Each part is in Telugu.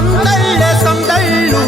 సందళ్ళే సందళ్ళు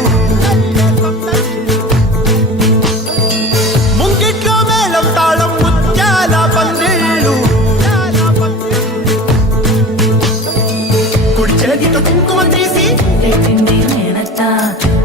ముంగిట్లో మేళం తాళం ముత్యాల పందిళ్ళు కుడి చేతితో కుంకుమ తీసి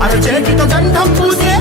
అరచేతితో గంధం పూసే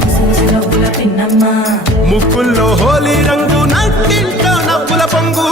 ముక్కుల్లో హోలీ రంగు నట్టింట్లో నవ్వుల పొంగు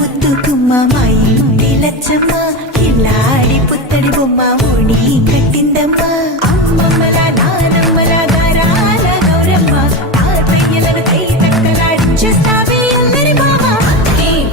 ముద్దు గుమ్మ మా ఇంటి లచ్చమ్మ కిల్లాడి పుత్తడి బొమ్మ ఓడి కట్టిందమ్మ అమ్మమ్మల నానమ్మల గారాల గౌరమ్మ తాతయ్యలను కై తక్కలాడించేస్తావే అందరి బావ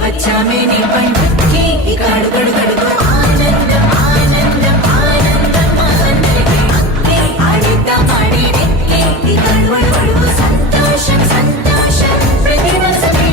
వచ్చామే నీ పండుకి ఇక అడుగడు గడుగు ఆనందం ఆనందం ఆనందం అందరికీ ఆడిద్దాం ఆడి ఇక అడుగడు సంతోషం సంతోషం ప్రతి మనసుకి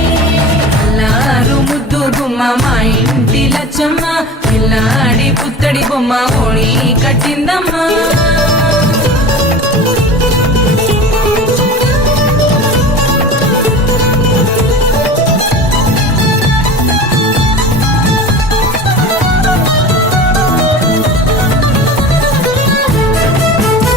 అల్లారు ముద్దు గుమ్మ మా ఇంటి లచ్చమ్మ పిల్లాడి పుత్తడి బొమ్మ ఓడి కట్టిందమ్మా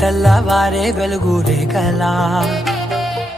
తెల్లవారే వెలుగు రేఖలా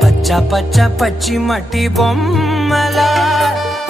పచ్చ పచ్చ పచ్చి మట్టి బొమ్మలా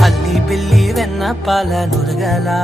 అల్లి బిల్లి వెన్న పాల నురగలా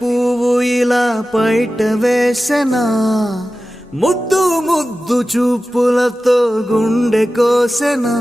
పువ్వు ఇలా బయట వేసెనా ముద్దు ముద్దు చూపులతో గుండె కోసెనా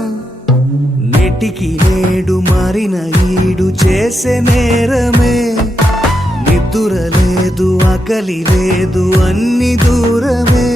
నెటికి నేడు మారిన ఈడు చేసే నేరమే నిద్ర లేదు ఆకలి లేదు అన్ని దూరమే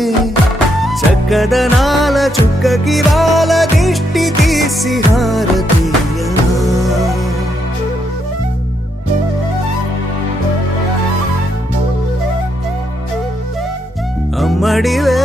చక్కదనాల చుక్కకి వాళ్ళ దిష్టి తీసి హారతీయనా అమ్మడివే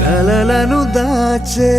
కలలను దాచే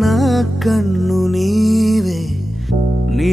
నా కన్ను నీ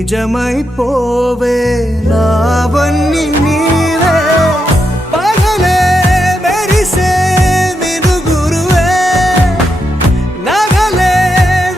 నిజమైపోవే నావన్నీ నీవే పగలే మెరిసే మినుగురువే నగలే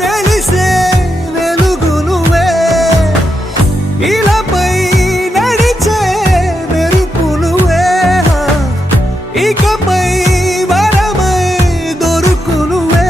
వెలిసే వెలుగు నువ్వే ఇలాపై నడిచే మెరుపు నువ్వే ఇకపై వరమై దొరుకు నువ్వే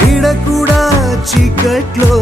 నీడ కూడా చీకట్లో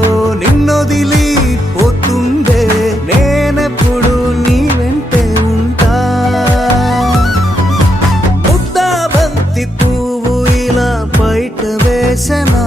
నిన్నొదిలి పోతుందే నేనెప్పుడు నీ వెంటే ఉంటా ముద్దా బంతి పువ్వు ఇలా బయట వేసెనా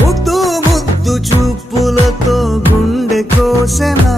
ముద్దు ముద్దు చూపులతో గుండె కోసెనా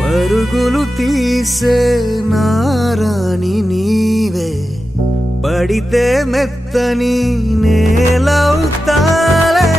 పరుగులు తీసే నారాణి నీవే పడితే మెత్తని నేలవుతాలే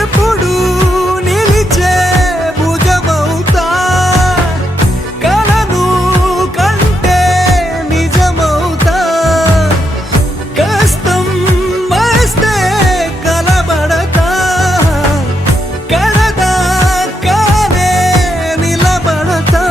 ఎప్పుడు నిలిచే భుజమవుతా కలను కంటే నిజమవుతా కష్టం వస్తే కలబడతా కడదాకానే నిలబడతా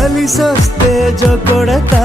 అలిసొస్తే జో కొడతా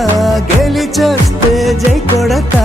గెలిచొస్తే జై కొడతా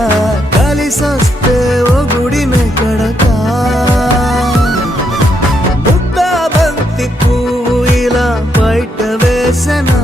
కలిసొస్తే ఓ గుడినే కడతా ముద్దా బంతి పువ్వు ఇలా బయట వేసెనా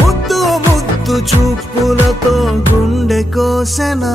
ముద్దు ముద్దు చూపులతో గుండె కోసెనా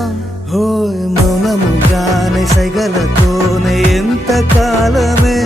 హోయ్ మౌనముగానే సైగలతోనే ఎంత కాలమే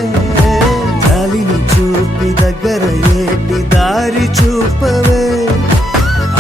జాలిని చూపి దగ్గర ఏటి దారి చూపవే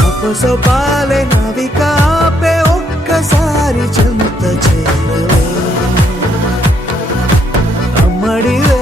అపసోపాలే నవికాపే ఒక్కసారి చెంత చేరవే అమ్మడివే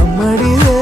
అమ్మడివే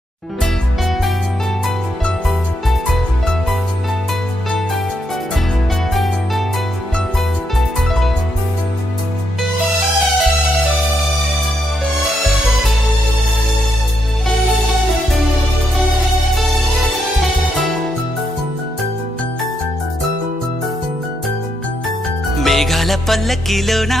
మేఘాల పల్లకిలోనా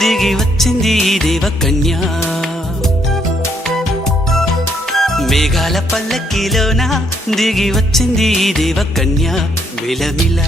దిగి వచ్చింది ఈ దేవకన్య మేఘాల పల్లకిలోనా దిగి వచ్చింది ఈ దేవకన్య మిలమిల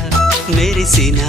మెరిసిన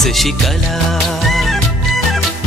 శశికళ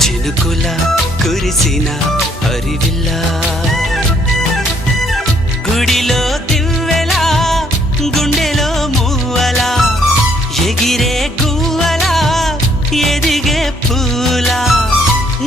చినుకుల కురిసిన హరివిల్ల గుడిలో దివ్వెలా గుండెలో మూవలా ఎగిరే గువ్వలా ఎదిగే పూలా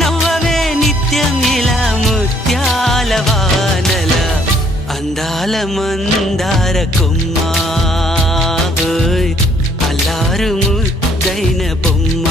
నవ్వవే నిత్యం ఇలా ముత్యాల వానల అందాల మందార కొమ్మ అల్లారు ముద్దైన బొమ్మ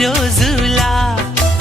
రోజులా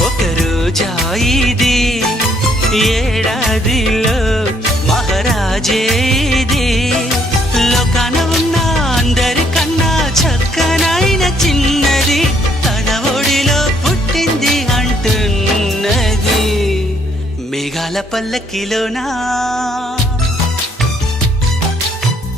ఒక రోజా ఇది ఏడాదిలో మహారాజే ఇది లోకాన ఉన్న అందరికన్నా చక్కనైన చిన్నది తన ఒడిలో పుట్టింది అంటున్నది మేఘాల పల్లకిలోనా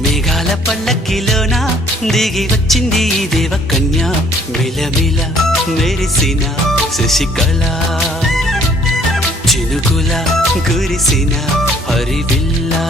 మేఘాల పల్లకిలోనా దిగి వచ్చింది ఈ దేవకన్య మిలమిల మెరిసిన శశికళ చినుకుల కురిసిన హరివిల్లా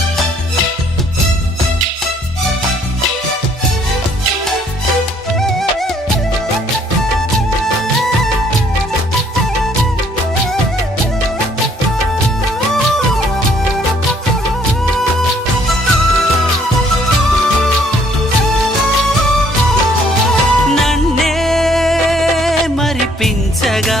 మరిపించగా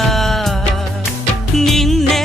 నిన్నే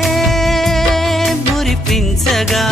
మురిపించగా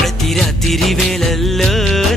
ప్రతి రాత్రి వేళల్లో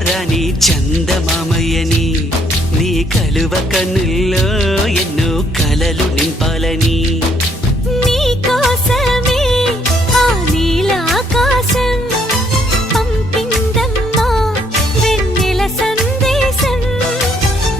రాణి చందమామయ్యని నీ కలువ కన్నుల్లో ఎన్నో కలలు నింపాలని నీ కోసమే ఆ నీలాకాశం పంపిందమ్మా వెన్నెల సందేశం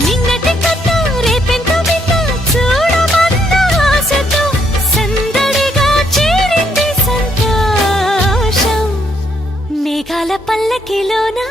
నిన్నటి కథ రేపెంత వింత చూడమన్న ఆశతో సందడిగా చేరింది సంతోషం మేఘాల పల్లకిలోనా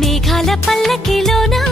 మేఘాల పల్లకిలోనా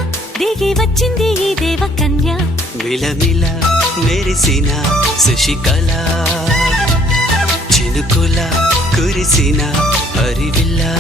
దిగి వచ్చింది ఈ దేవకన్య మిలమిల మెరిసిన శశికళ చినుకుల కురిసిన హరివిల్లా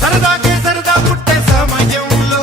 సరదాకే సరదా పుట్టే సమయంలో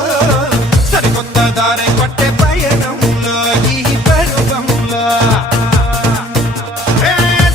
సరికొత్త దారి పట్టే పయనంలో ఈ పరువంలో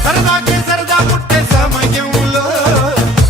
సరదాకే సరదా పుట్టే సమయంలో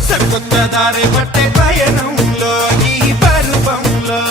సరికొత్త దారి పట్టే పయనంలో ఈ పరువంలో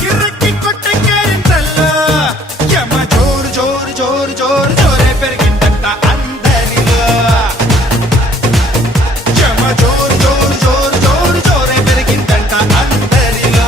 కిర్రకి కొట్టే కేరింతల్లో యమ జోరు జోరు జోరు జోరు జోరే పెరిగిందంట అందరిలో యమ జోరు జోరు జోరు జోరు జోరే పెరిగిందంట అందరిలో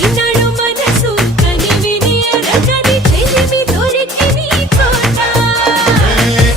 ఈనాడు మనసు కని విని అరగని చెలిమి దొరికి నీ చోట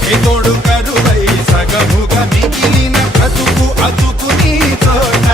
ఏ తోడు కరువై సగముగా మిగిలిన బ్రతుకు అతుకుని చోట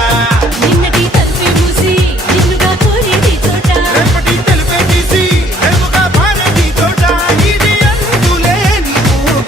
నిన్నటి తలుపే మూసి నిన్నుగా కోరేది చోట రేపటి తెలిపే తీసి రేపుగా భారతి చోట ఇది అందులేని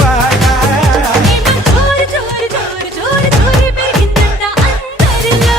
బాట ఏమో జోరు జోరు జోరు జోరు జోరు పెరిగిందంట అందరిలో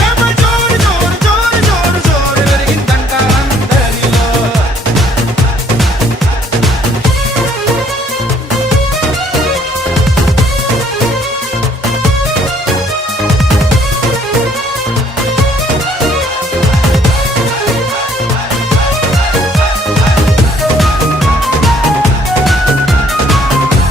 యమ జోరు జోరు జోరు జోరు జోరు పెరిగిందంట అందరిలో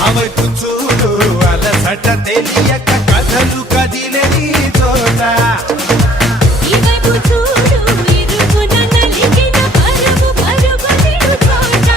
ఆవైపు చూడు అలసట తెలియక కథలు కదిలేని చోట ఈ వైపు చూడు ఇరుకున నలిగిన పరుగు పరుగు నిడు చోట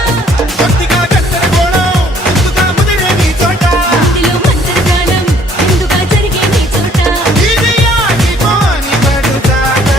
కొద్దిగా గందరగోళం ముందుగా ముదిరేని చోట ఇందులో మంత్రజాలం ఎందుగా జరిగే నీ చోట ఇది ఆగిపోని పడుతాట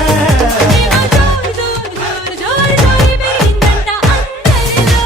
ఏమో జోరు జోరు జోరు జోరు జోరు పెరిగిందంట అందరిలో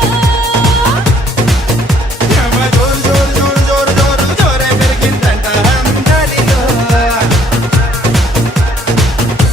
యమ జోరు జోరు జోరు జోరు జోరు జోరే పెరిగిందంట అందరిలో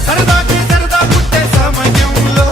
సరదాకి సరదా పుట్టే సమయంలో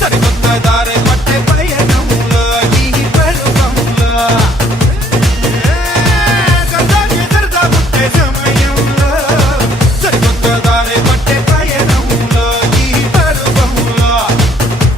సరికొత్త దారి పట్టే పయనంలో ఈ పరువంలో సరదాకి సరదా పుట్టే సమయంలో సరికొత్త దారి పట్టే పయనంలో ఈ పరువంలో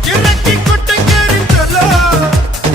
కిర్రకి కొట్టే కేరింతల్లో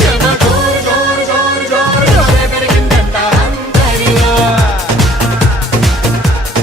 యమ జోరు జోరు జోరు జోరు జోరే పెరిగిందంట అందరిలో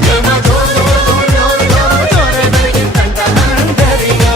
యమ జోరు జోరు జోరు జోరు జోరే పెరిగిందంట అందరిలో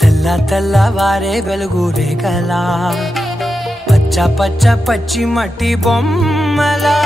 తెల్ల తెల్లవారే వెలుగు రేఖలా పచ్చ పచ్చ పచ్చి మట్టి బొమ్మలా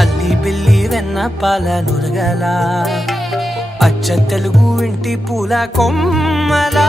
అల్లి బిల్లి వెన్న పాల నురగలా అచ్చ తెలుగు ఇంటి పూల కొమ్మలా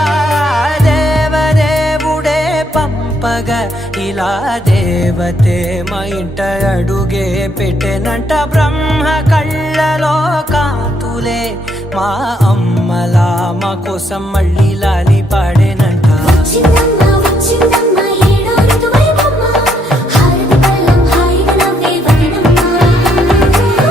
దేవదేవుడే పంపగా ఇలా దేవతే మా ఇంట అడుగే పెట్టెనంట బ్రహ్మ కళ్ళలో కాంతులే మా అమ్మలా మా కోసం మళ్ళీ లాలి పాడేనంట వచ్చిందమ్మ వచ్చిందమ్మ ఏడో ఋతువైభవం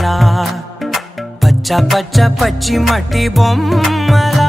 నురగలా పచ్చ పచ్చ పచ్చి మట్టి బొమ్మలా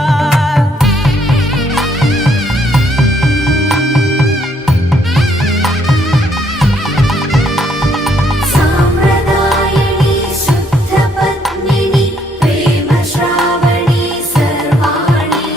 సాంప్రదాయని శుద్ధ పద్మిని ప్రేమ శ్రావణి సర్వాణి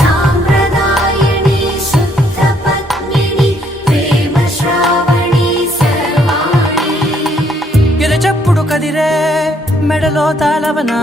సాంప్రదాయని శుద్ధ పద్మిని ప్రేమ శ్రావణి సర్వాణి ఎరచప్పుడు కదిరే మెడలో తాళవన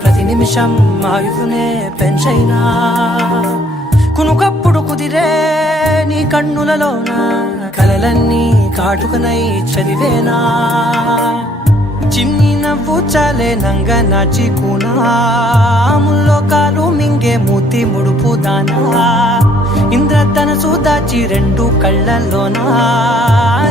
ప్రతి నిమిషం ఆయుధునే పెంచైనా కునుకప్పుడు కుదిరే నీ కన్నులలోన కలలన్నీ కాటుకనై చదివేనా చిన్ని నవ్వు చాలే నంగ నాచి కూనాముల్లో కాలు మింగే మూతి ముడుపు దానా ఇంద్రధనసు దాచి రెండు కళ్ళల్లోనా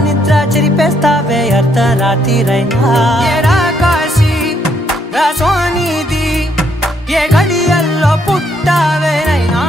నిద్ర చెరిపేస్తావే అర్ధరాత్రిరైనా ఏరా కాశీ రా సోనిది ఏ గడియల్లో పుట్టావేనైనా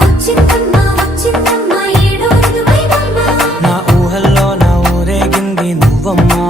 వచ్చిందమ్మా వచ్చిందమ్మా ఏడో ఋతువైవమ్మ నా ఊహల్లో నా ఊరేగింది నువ్వమ్మా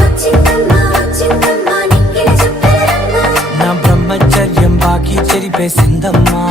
వచ్చిందమ్మా వచ్చిందమ్మా నిక్కిన చుక్కలమ్మ నా బ్రహ్మచర్యం బాకీ చెరిపేసిందమ్మా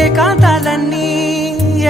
ఏకాంతాలన్నీ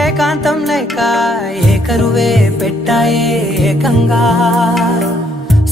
ఏకాంతం లేక ఏకరువే పెట్టాయే ఏకంగా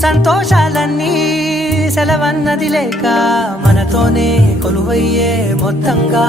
సంతోషాలన్నీ సెలవన్నది లేక మనతోనే కొలువయ్యే మొత్తంగా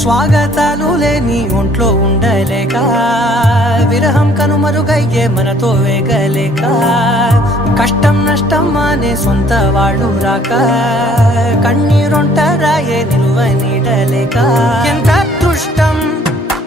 స్వాగతాలు లేని ఒంట్లో ఉండలేక విరహం కనుమరుగయ్యే మనతో వేగలేక కష్టం నష్టం అనే సొంత వాళ్ళు రాక కన్నీరొంటరాయే నిలువ నీడలేక ఎంత అదృష్టం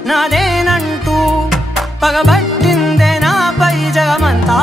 నాదేనంటూ పగబట్టిందే నాపై జగమంతా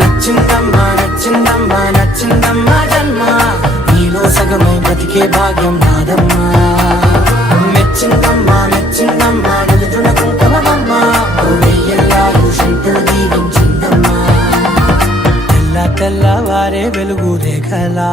నచ్చిందమ్మా నచ్చిందమ్మా నచ్చిందమ్మా జన్మ నీలో సగమై బ్రతికే భాగ్యం నాదమ్మా మెచ్చిందమ్మా మెచ్చిందమ్మా నిలుతున్న కుంకుమమ్మా వెయ్యల్లాలు శంకులు దీవించిందమ్మా తెల్ల తెల్లవారే వెలుగు రేఖలా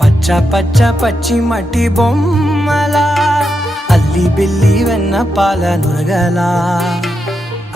పచ్చ పచ్చ పచ్చి మట్టి బొమ్మలా అల్లి బిల్లి వెన్న పాల నురగలా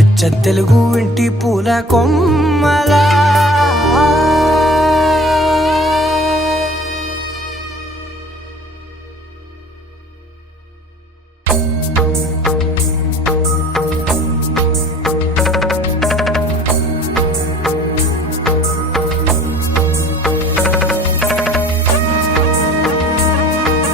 అచ్చ తెలుగు ఇంటి పూల కొమ్మలా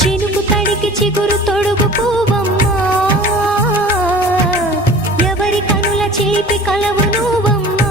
చినుకు తడికి చిగురు తొడుగు పువ్వమ్మా ఎవరి కనుల చిలిపి కలవు నువ్వమ్మా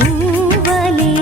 నువ్వలే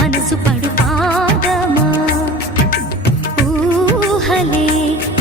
మనసు పడు పాదమా ఊహలే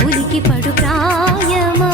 ఉలికి పడు ప్రాయమా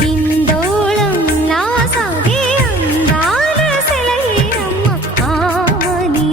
హిందోళం నా సాగే అందాల సెలయేరమ్మ ఆమని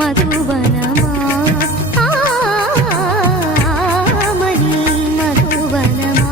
మధువనమా ఆమని మధువనమా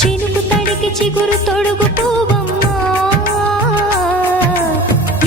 చినుకు తడికి చిగురు తొడుగు పువ్వమ్మా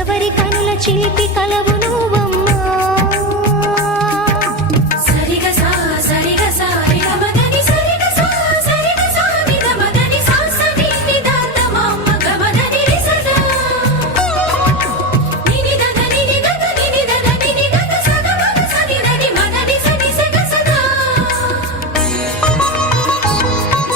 ఎవరి కనుల చిలిపి కలవు నువ్వమ్మా సరిగ సా సరిగ సారే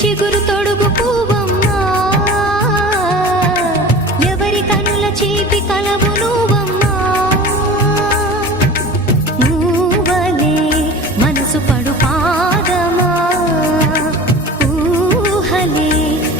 చిగురు తొడుగు పువ్వమ్మా ఎవరి కనుల చీపి కలవు నువ్వమ్మా మూవలే మనసు పడు పాదమా ఊహలే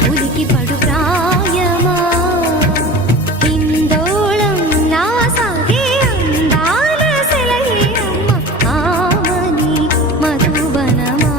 ఉలికి పడు ప్రాయమా ఇందోళం నా సాగే అందాల సెలయేరమ్మ ఆమని మధువనమా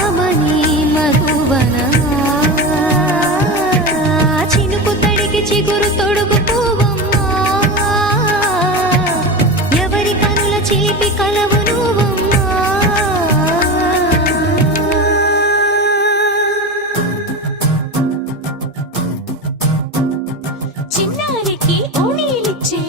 ఆమని మధువనమా చినుకు తడికి చిగురు తొడుగు పువ్వమ్మా ఎవరి కనుల చీపి కలవు నువ్వమ్మా చిన్నారికి ఓణీలిచ్చే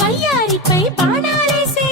వయ్యారిపై బాణాలేసే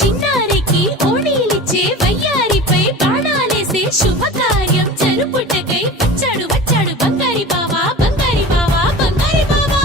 చిన్నారికి ఓణీలిచ్చే వయ్యారిపై బాణాలేసే శుభకార్యం జరుపుటకై వచ్చాడు వచ్చాడు బంగారి బావా బంగారి బావా బంగారి బావా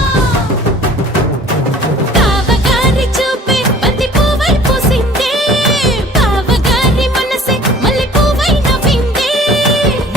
బావగారి చూపే బంతి పువ్వై పూసిందే బావగారి మనసే మల్లె పువ్వై నవ్విందే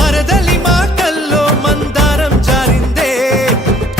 మరదలి మాటల్లో మందారం జారిందే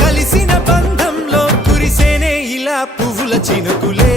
కలిసిన బంధంలో కురిసేనే ఇలా పువ్వుల చినుకులే